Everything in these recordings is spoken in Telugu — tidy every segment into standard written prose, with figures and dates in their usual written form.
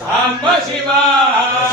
సాంబ శివ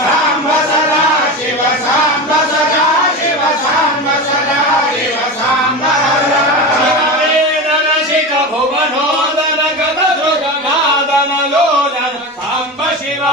సాంబ సదా శివ సాంబ సదా శివ సాంబ సదా శివ సాంబ హర శివవేదన శిఖ భువనోదన గత సృగనాదన లోలన సాంబ శివ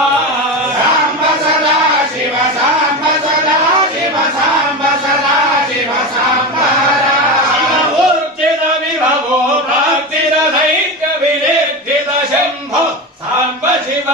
సాంబ సదా శివ సాంబ సదా శివ సాంబ సదా శివ సాంబ హర శివమూర్తిద విభవో ప్రాప్తిద దైత్య వినిర్జిత శంభో సాంబ శివ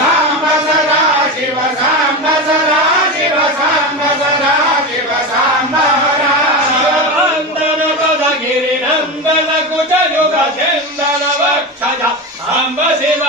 సాంబ సదా శివ సాంబ సదా శివ సాంబ సదా శివ సాంబ హర శివవందన పదగిరి నందన కుచయుగ చందన వక్షజ సాంబ శివ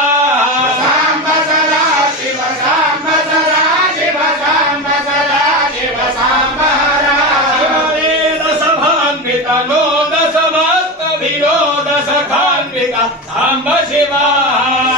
సాంబ సదా శివ సాంబ సదా శివ సాంబ సదా శివ సాంబ హర శివవేద సభాన్విత నోద సమస్త వినోద సఖాన్విత సాంబ శివ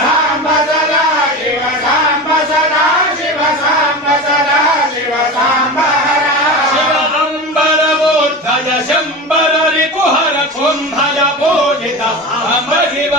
సాంబ సదా శివ సాంబ సదా శివ సాంబ సదా శివ సాంబ హర శివ అంబర మూర్ధజ శంబర రిపుహర కుంభజ పూజిత సాంబ శివ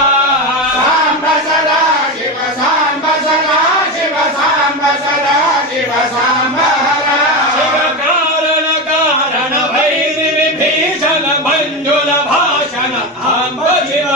సాంబ సదా శివ సాంబ సదా శివ సాంబ సదా శివ సాంబ హర శివ కారణ కారణ భైరి విభీషణ మంజుల భాషణ సాంబ శివ